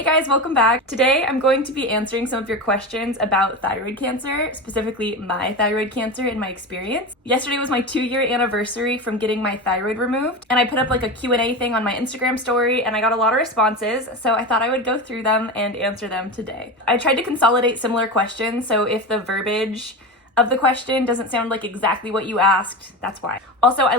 Hey guys, welcome back. Today I'm going to be answering some of your questions about thyroid cancer, specifically my thyroid cancer and my experience. Yesterday was my 2-year anniversary from getting my thyroid removed, and I put up like a Q&A thing on my Instagram story and I got a lot of responses, so I thought I would go through them and answer them today. I tried to consolidate similar questions, so if the verbiage of the question doesn't sound like exactly what you asked, that's why. Also, I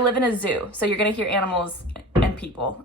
live in a zoo, so you're gonna hear animals and people.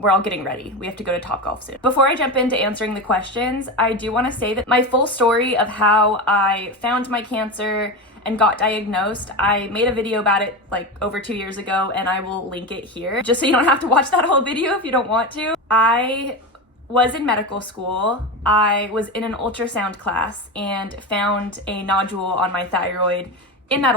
We're all getting ready. We have to go to Topgolf soon. Before I jump into answering the questions, I do want to say that my full story of how I found my cancer and got diagnosed, I made a video about it like over 2 years ago, and I will link it here just so you don't have to watch that whole video if you don't want to. I was in medical school. I was in an ultrasound class and found a nodule on my thyroid in that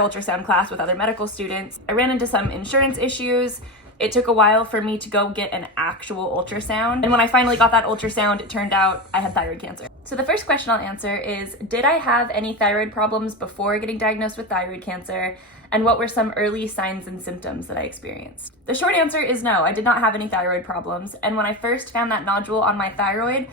ultrasound class with other medical students. I ran into some insurance issues. It took a while for me to go get an actual ultrasound. And when I finally got that ultrasound, it turned out I had thyroid cancer. So the first question I'll answer is, did I have any thyroid problems before getting diagnosed with thyroid cancer? And what were some early signs and symptoms that I experienced? The short answer is no, I did not have any thyroid problems. And when I first found that nodule on my thyroid,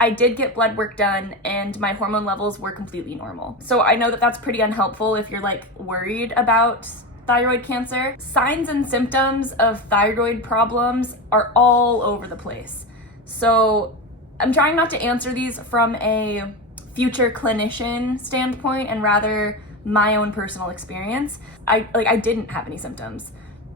I did get blood work done and my hormone levels were completely normal. So I know that that's pretty unhelpful if you're like worried about thyroid cancer. Signs and symptoms of thyroid problems are all over the place. So I'm trying not to answer these from a future clinician standpoint and rather my own personal experience. I didn't have any symptoms.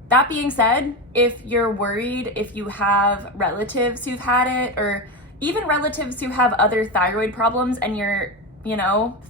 That being said, if you're worried, if you have relatives who've had it, or even relatives who have other thyroid problems and you're,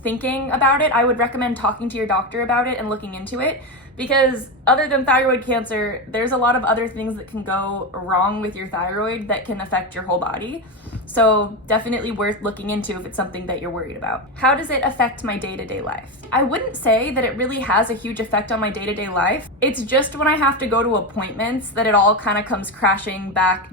thinking about it, I would recommend talking to your doctor about it and looking into it. Because other than thyroid cancer, there's a lot of other things that can go wrong with your thyroid that can affect your whole body. So definitely worth looking into if it's something that you're worried about. How does it affect my day-to-day life? I wouldn't say that it really has a huge effect on my day-to-day life. It's just when I have to go to appointments that it all kind of comes crashing back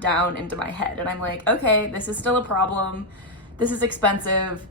down into my head. And I'm like, okay, this is still a problem. This is expensive.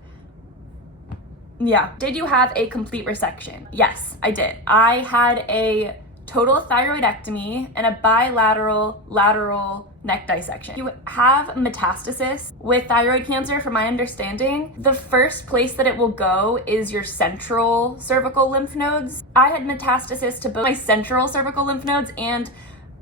Yeah. Did you have a complete resection? Yes, I did. I had a total thyroidectomy and a bilateral lateral neck dissection. You have metastasis with thyroid cancer, from my understanding. The first place that it will go is your central cervical lymph nodes. I had metastasis to both my central cervical lymph nodes and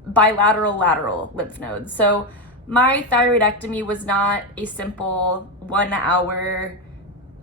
bilateral lateral lymph nodes. So my thyroidectomy was not a simple 1 hour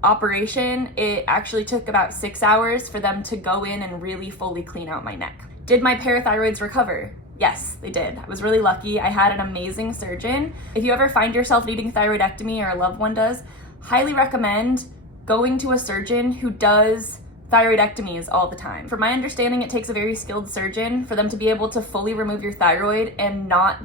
operation. It actually took about 6 hours for them to go in and really fully clean out my neck. Did my parathyroids recover? Yes, they did. I was really lucky. I had an amazing surgeon. If you ever find yourself needing thyroidectomy or a loved one does, highly recommend going to a surgeon who does thyroidectomies all the time. From my understanding, it takes a very skilled surgeon for them to be able to fully remove your thyroid and not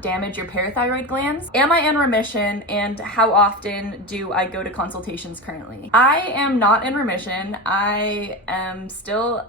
damage your parathyroid glands. Am I in remission, and how often do I go to consultations currently? I am not in remission. I am still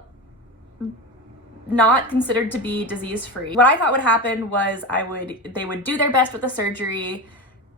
not considered to be disease-free. What I thought would happen was they would do their best with the surgery,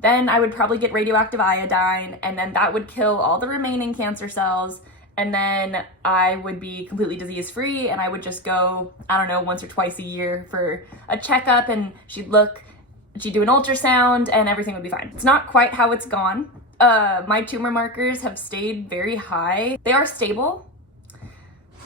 then I would probably get radioactive iodine, and then that would kill all the remaining cancer cells, and then I would be completely disease-free, and I would just go, once or twice a year for a checkup, and she'd do an ultrasound, and everything would be fine. It's not quite how it's gone. My tumor markers have stayed very high. They are stable,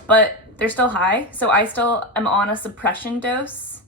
but they're still high, so I still am on a suppression dose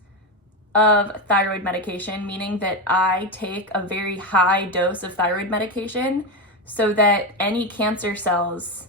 of thyroid medication, meaning that I take a very high dose of thyroid medication so that any cancer cells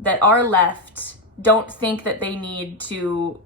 that are left don't think that they need to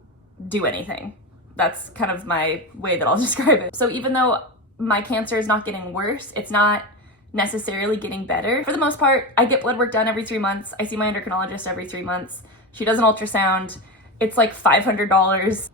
do anything. That's kind of my way that I'll describe it. So even though my cancer is not getting worse, it's not necessarily getting better. For the most part, I get blood work done every 3 months. I see my endocrinologist every 3 months. She does an ultrasound. It's like $500.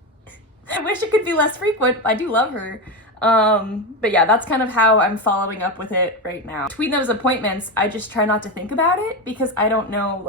I wish it could be less frequent. I do love her. But yeah, that's kind of how I'm following up with it right now. Between those appointments, I just try not to think about it because I don't know,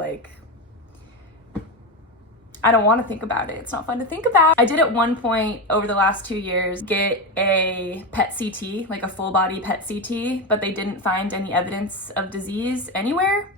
I don't want to think about it. It's not fun to think about. I did at one point over the last 2 years get a PET CT, like a full body PET CT, but they didn't find any evidence of disease anywhere.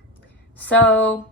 So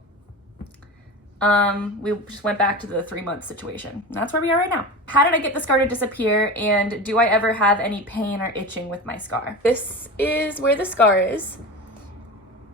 We just went back to the 3-month situation. And that's where we are right now. How did I get the scar to disappear, and do I ever have any pain or itching with my scar? This is where the scar is.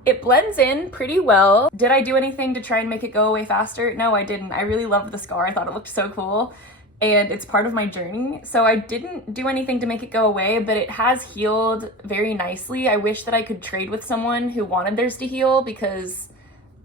It blends in pretty well. Did I do anything to try and make it go away faster? No, I didn't. I really loved the scar. I thought it looked so cool, and it's part of my journey. So I didn't do anything to make it go away, but it has healed very nicely. I wish that I could trade with someone who wanted theirs to heal, because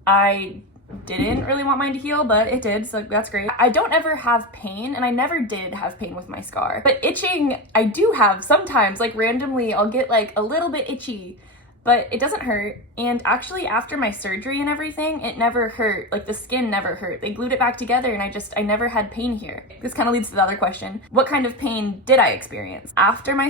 I didn't really want mine to heal, but it did, so that's great. I don't ever have pain, and I never did have pain with my scar. But itching, I do have sometimes. Like randomly, I'll get like a little bit itchy, but it doesn't hurt. And actually after my surgery and everything, it never hurt. Like the skin never hurt. They glued it back together, and I never had pain here. This kind of leads to the other question. What kind of pain did I experience? After my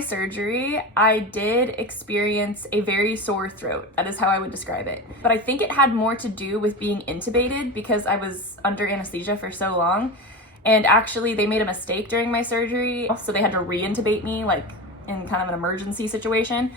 surgery, I did experience a very sore throat. That is how I would describe it. But I think it had more to do with being intubated, because I was under anesthesia for so long. And actually they made a mistake during my surgery, so they had to re-intubate me, like in kind of an emergency situation.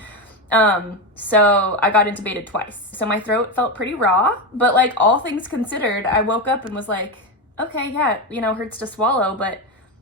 So I got intubated twice. So my throat felt pretty raw, but like all things considered, I woke up and was like, okay, yeah, hurts to swallow, but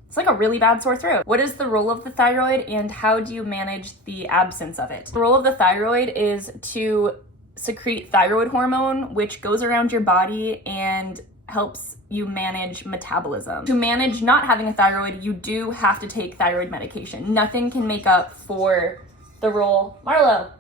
it's like a really bad sore throat. What is the role of the thyroid, and how do you manage the absence of it? The role of the thyroid is to secrete thyroid hormone, which goes around your body and helps you manage metabolism. To manage not having a thyroid, you do have to take thyroid medication. Nothing can make up for the role, Marlo,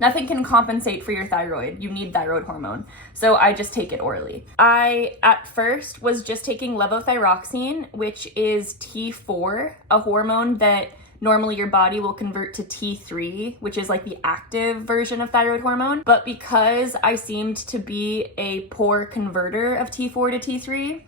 nothing can compensate for your thyroid. You need thyroid hormone. So I just take it orally. I, at first, was just taking levothyroxine, which is T4, a hormone that normally your body will convert to T3, which is like the active version of thyroid hormone. But because I seemed to be a poor converter of T4 to T3,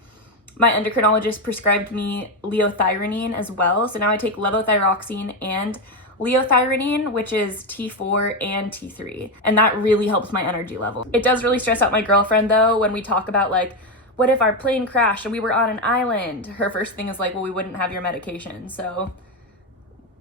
my endocrinologist prescribed me liothyronine as well. So now I take levothyroxine and liothyronine, which is T4 and T3, and that really helps my energy level. It does really stress out my girlfriend though when we talk about like, what if our plane crashed and we were on an island? Her first thing is like, well, we wouldn't have your medication, so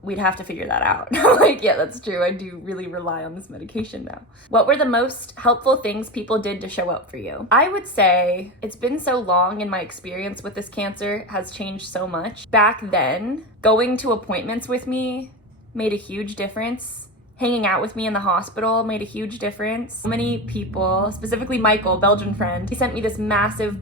we'd have to figure that out. Like, yeah, that's true. I do really rely on this medication now. What were the most helpful things people did to show up for you? I would say it's been so long, and my experience with this cancer has changed so much. Back then, going to appointments with me made a huge difference. Hanging out with me in the hospital made a huge difference. So many people, specifically Michael, Belgian friend, he sent me this massive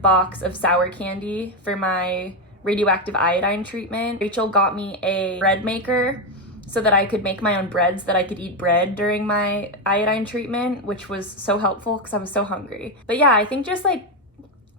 box of sour candy for my radioactive iodine treatment. Rachel got me a bread maker so that I could make my own breads, that I could eat bread during my iodine treatment, which was so helpful because I was so hungry. But yeah, I think just like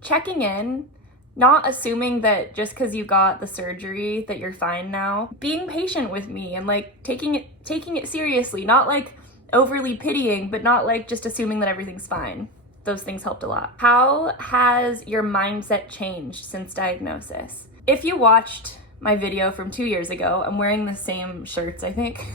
checking in, not assuming that just because you got the surgery that you're fine now. Being patient with me and like taking it seriously, not like overly pitying, but not like just assuming that everything's fine. Those things helped a lot. How has your mindset changed since diagnosis? If you watched my video from 2 years ago, I'm wearing the same shirts, I think.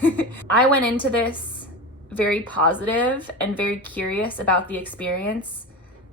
I went into this very positive and very curious about the experience,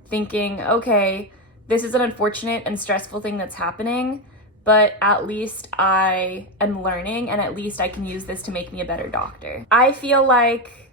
thinking, okay, this is an unfortunate and stressful thing that's happening, but at least I am learning, and at least I can use this to make me a better doctor. I feel like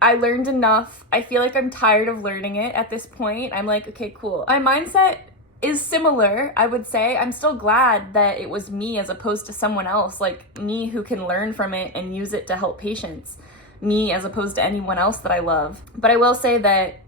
I learned enough. I feel like I'm tired of learning it at this point. I'm like, okay, cool. My mindset is similar, I would say. I'm still glad that it was me as opposed to someone else, like me who can learn from it and use it to help patients. Me as opposed to anyone else that I love. But I will say that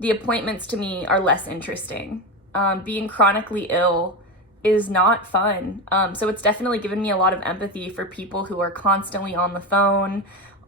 the appointments to me are less interesting. Being chronically ill is not fun. So it's definitely given me a lot of empathy for people who are constantly on the phone,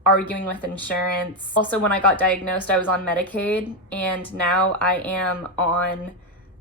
arguing with insurance. Also, when I got diagnosed, I was on Medicaid, and now I am on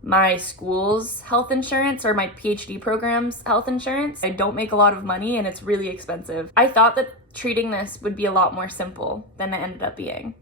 my school's health insurance, or my PhD program's health insurance. I don't make a lot of money, and it's really expensive. I thought that treating this would be a lot more simple than it ended up being,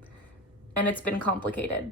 and it's been complicated.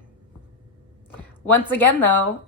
Once again though,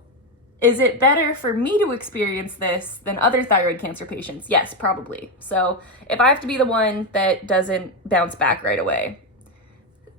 is it better for me to experience this than other thyroid cancer patients? Yes, probably. So if I have to be the one that doesn't bounce back right away,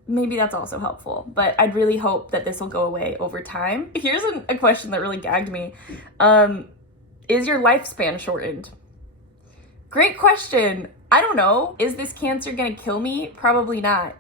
maybe that's also helpful. But I'd really hope that this will go away over time. Here's a question that really gagged me. Is your lifespan shortened? Great question. I don't know. Is this cancer gonna kill me? Probably not.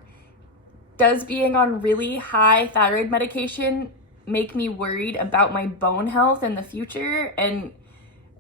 Does being on really high thyroid medication make me worried about my bone health in the future? And,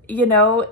you know,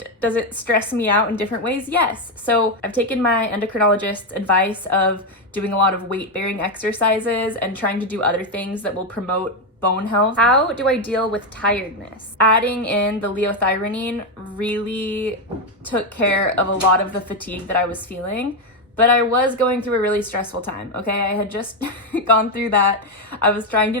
does it stress me out in different ways? Yes. So I've taken my endocrinologist's advice of doing a lot of weight-bearing exercises and trying to do other things that will promote bone health. How do I deal with tiredness? Adding in the leothyronine really took care of a lot of the fatigue that I was feeling, but I was going through a really stressful time, okay? I had just gone through that. I was trying to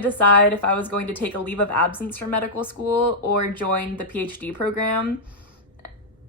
decide if I was going to take a leave of absence from medical school or join the PhD program.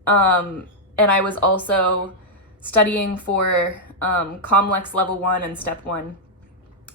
And I was also studying for COMLEX level 1 and step 1.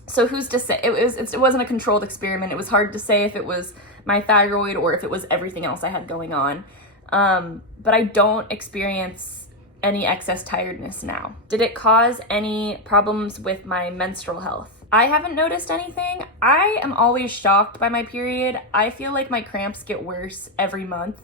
So who's to say? It wasn't a controlled experiment. It was hard to say if it was my thyroid or if it was everything else I had going on. But I don't experience any excess tiredness now. Did it cause any problems with my menstrual health? I haven't noticed anything. I am always shocked by my period. I feel like my cramps get worse every month.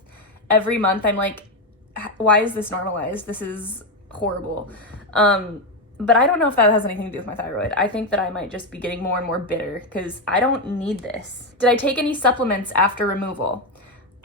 Every month I'm like, why is this normalized? This is horrible. But I don't know if that has anything to do with my thyroid. I think that I might just be getting more and more bitter because I don't need this. Did I take any supplements after removal?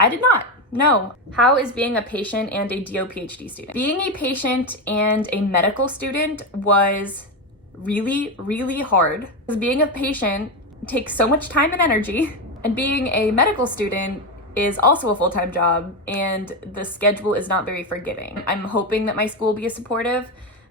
I did not. No. How is being a patient and a DO PhD student? Being a patient and a medical student was really, really hard. Because being a patient takes so much time and energy, and being a medical student is also a full-time job, and the schedule is not very forgiving. I'm hoping that my school will be supportive,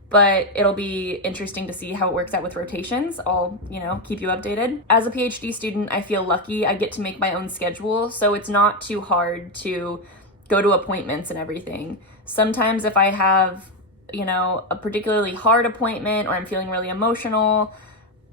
but it'll be interesting to see how it works out with rotations. I'll, keep you updated. As a PhD student, I feel lucky. I get to make my own schedule, so it's not too hard to go to appointments and everything. Sometimes if I have, a particularly hard appointment or I'm feeling really emotional,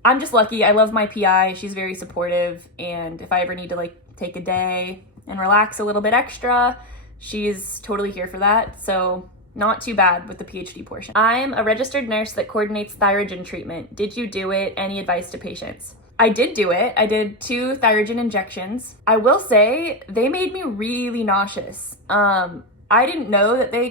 I'm just lucky. I love my PI. She's very supportive, and if I ever need to take a day and relax a little bit extra, she's totally here for that. So not too bad with the PhD portion. I'm a registered nurse that coordinates Thyrogen treatment. Did you do it? Any advice to patients? I did do it. I did 2 Thyrogen injections. I will say they made me really nauseous. I didn't know that they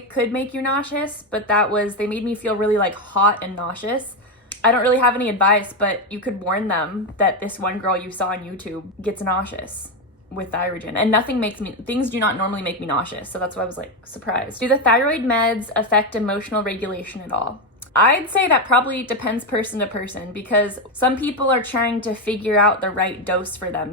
could make you nauseous, but they made me feel really hot and nauseous. I don't really have any advice, but you could warn them that this one girl you saw on YouTube gets nauseous with Thyrogen, and things do not normally make me nauseous, so that's why I was surprised. Do the thyroid meds affect emotional regulation at all? I'd say that probably depends person to person, because some people are trying to figure out the right dose for them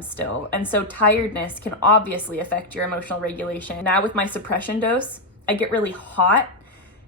still, and so tiredness can obviously affect your emotional regulation. Now with my suppression dose, I get really hot,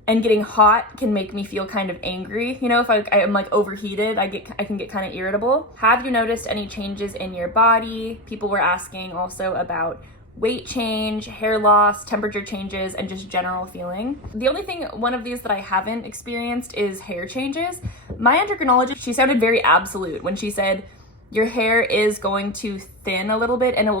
and getting hot can make me feel kind of angry. If I'm overheated, I can get kind of irritable. Have you noticed any changes in your body? People were asking also about weight change, hair loss, temperature changes, and just general feeling. The only one of these that I haven't experienced is hair changes. My endocrinologist, she sounded very absolute when she said, your hair is going to thin a little bit and it will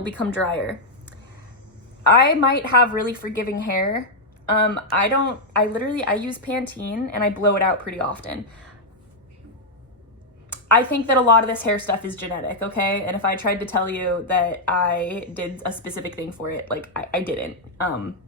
become drier. I might have really forgiving hair. I use Pantene and I blow it out pretty often. I think that a lot of this hair stuff is genetic, okay? And if I tried to tell you that I did a specific thing for it, I didn't.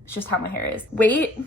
It's just how my hair is. Weight?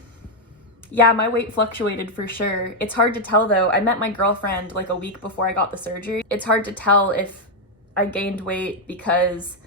Yeah, my weight fluctuated for sure. It's hard to tell though. I met my girlfriend a week before I got the surgery. It's hard to tell if I gained weight because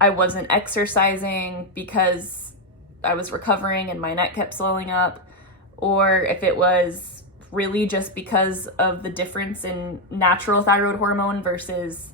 I wasn't exercising, because I was recovering and my neck kept swelling up, or if it was really just because of the difference in natural thyroid hormone versus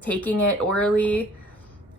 taking it orally,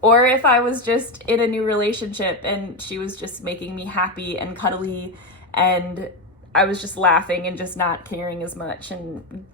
or if I was just in a new relationship and she was just making me happy and cuddly and I was just laughing and just not caring as much, and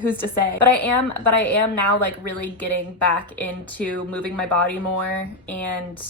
who's to say? But I am now really getting back into moving my body more and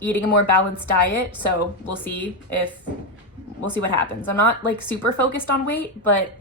eating a more balanced diet, so we'll see what happens. I'm not super focused on weight, but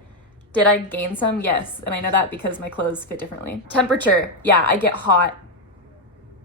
did I gain some? Yes, and I know that because my clothes fit differently. Temperature, yeah, I get hot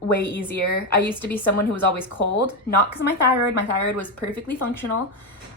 way easier. I used to be someone who was always cold, not because of my thyroid was perfectly functional,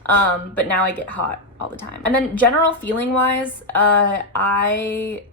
but now I get hot all the time. And then general feeling wise, I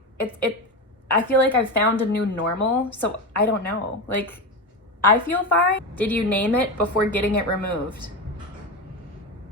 feel like I've found a new normal, so I don't know, I feel fine. Did you name it before getting it removed?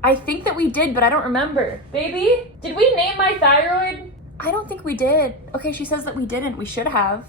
I think that we did, but I don't remember. Baby, did we name my thyroid? I don't think we did. Okay, she says that we didn't. We should have.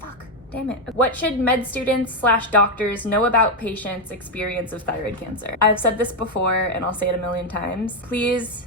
Fuck, damn it. What should med students / doctors know about patients' experience of thyroid cancer? I've said this before and I'll say it a million times. Please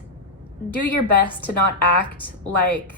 do your best to not act like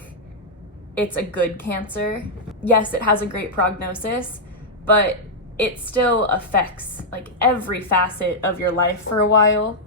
it's a good cancer. Yes, it has a great prognosis, but it still affects like every facet of your life for a while.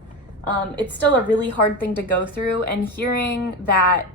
It's still a really hard thing to go through, and hearing that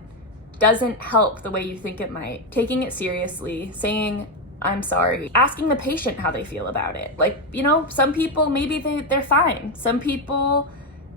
doesn't help the way you think it might. Taking it seriously, saying, I'm sorry, asking the patient how they feel about it. Like, you know, some people, maybe they're fine. Some people,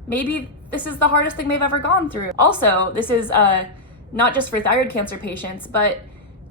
maybe this is the hardest thing they've ever gone through. Also, this is not just for thyroid cancer patients, but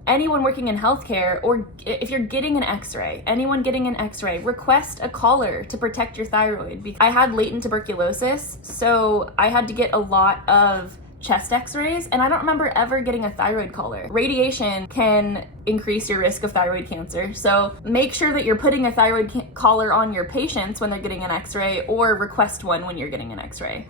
anyone working in healthcare, or if you're getting an x-ray, anyone getting an x-ray, request a collar to protect your thyroid. I had latent tuberculosis, so I had to get a lot of chest x-rays, and I don't remember ever getting a thyroid collar. Radiation can increase your risk of thyroid cancer, so make sure that you're putting a thyroid collar on your patients when they're getting an x-ray, or request one when you're getting an x-ray.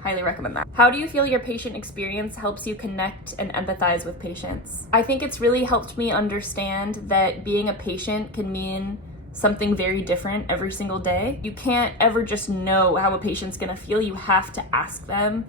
Highly recommend that. How do you feel your patient experience helps you connect and empathize with patients? I think it's really helped me understand that being a patient can mean something very different every single day. You can't ever just know how a patient's gonna feel. You have to ask them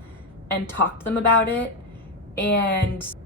and talk to them about it and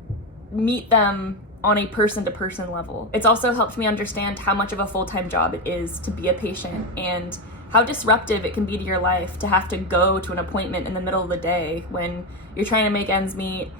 meet them on a person-to-person level. It's also helped me understand how much of a full-time job it is to be a patient and how disruptive it can be to your life to have to go to an appointment in the middle of the day when you're trying to make ends meet.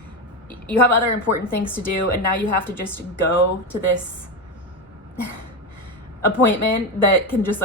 You have other important things to do, and now you have to just go to this appointment that can just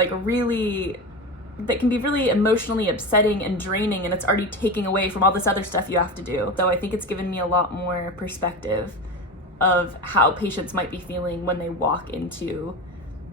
that can be really emotionally upsetting and draining, and it's already taking away from all this other stuff you have to do. So I think it's given me a lot more perspective of how patients might be feeling when they walk into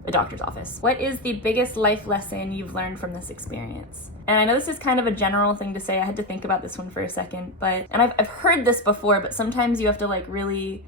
a doctor's office. What is the biggest life lesson you've learned from this experience? And I know this is kind of a general thing to say. I had to think about this one for a second, and I've heard this before, but sometimes you have to like really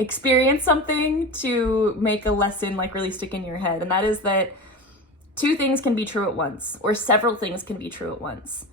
experience something to make a lesson like really stick in your head. And that is that two things can be true at once, or several things can be true at once.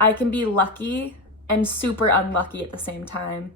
I can be lucky and super unlucky at the same time.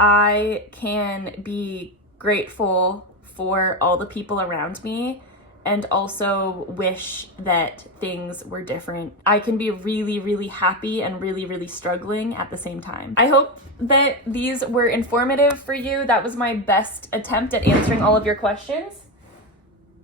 I can be grateful for all the people around me and also wish that things were different. I can be really, really happy and really, really struggling at the same time. I hope that these were informative for you. That was my best attempt at answering all of your questions.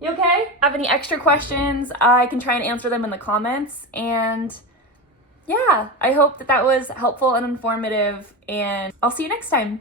You okay? Have any extra questions? I can try and answer them in the comments. And yeah, I hope that was helpful and informative, and I'll see you next time.